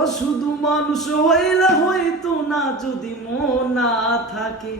ও শুধু মানুষ হইলে হইতো না যদি মন না থাকে,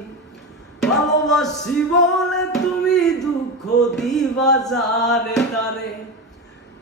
ভালোবাসি বলে তুমি দুঃখ দিবা যারে তারে,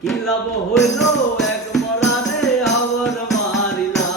কি লাভ হইল এক মরারে আবার মারিলা,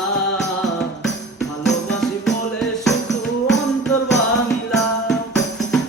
ভালোবাসি বলে শুধু অন্তর ভাঙিলা,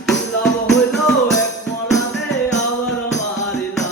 কি লাভ হইল এক মরারে আবার মারিলা,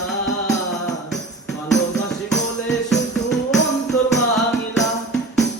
ভালোবাসি বলে শুধু অন্তর ভাঙিলা,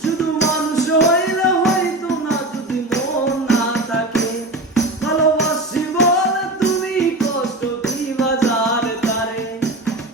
শুধু মানুষ হইলে হইতো না যদি মন না থাকে, ভালোবাসি বলে তুমি কষ্ট দিবা যারে তারে,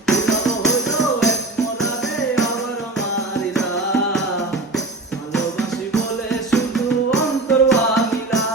কি লাভ হইল এক মরারে আবার মারিলা, ভালোবাসি বলে শুধু অন্তর ভাঙিলা,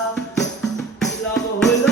কি লাভ হইল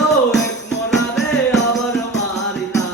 এক মরারে আবার মারিলা,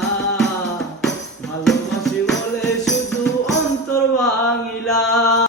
ভালোবাসি বলে শুধু অন্তর ভাঙিলা।